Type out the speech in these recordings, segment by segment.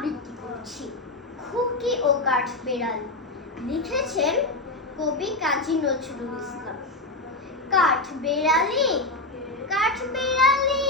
আবৃত্তি করছি খুকি ও কাঠবেড়ালি। লিখেছেন কবি কাজী নজরুল ইসলাম। কাঠবেড়ালি কাঠবেড়ালি,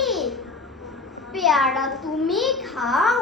পেয়ারা তুমি খাও,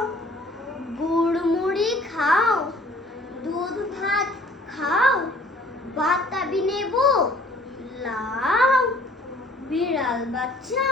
গুড় মুড়ি খাও, দুধ ভাত খাও, বাতাবি নেবো লাও। বিড়াল বাচ্চা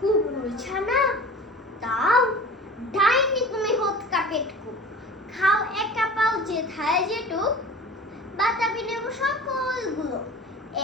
কুকুর ছানা তাও, ডাইনি তুমি হোতকা পেটকু, খাও একা পাও যেথায় যেটুক, বাতাবি নেবো সকলগুলো,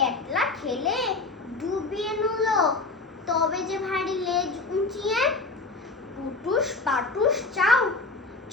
একলা খেলে ডুবিয়ে নুলো, তবে যে ভারী লেজ উঁচিয়ে, পুটুস পাটুস চাও,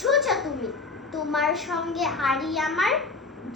ছোচা তুমি তোমার সঙ্গে আড়ি আমার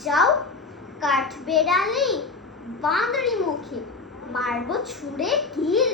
যাও। কাঠবেড়ালি বাঁদরি মুখী, মারবো ছুঁড়ে কিল,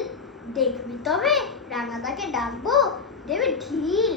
দেখবি তবে রাঙাদাকে ডাকবো দেবে ঢিল।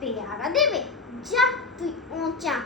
পেয়ারা দেবে যা তুই ওচা,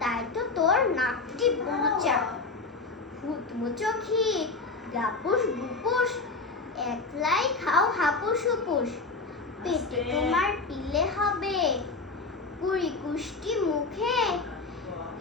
তাই তো তোর নাকটি বোঁচা। হুতমো চোখি গাপুস গুপুস, একলাই খাও হাপুস হুপুস, পেটে তোমার পিলে হবে কুড়ি কুষ্টি মুখে।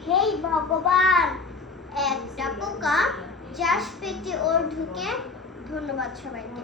হেই ভগবান, একটা পোকা যাস পেটে ওর ঢুকে। ধন্যবাদ সবাইকে।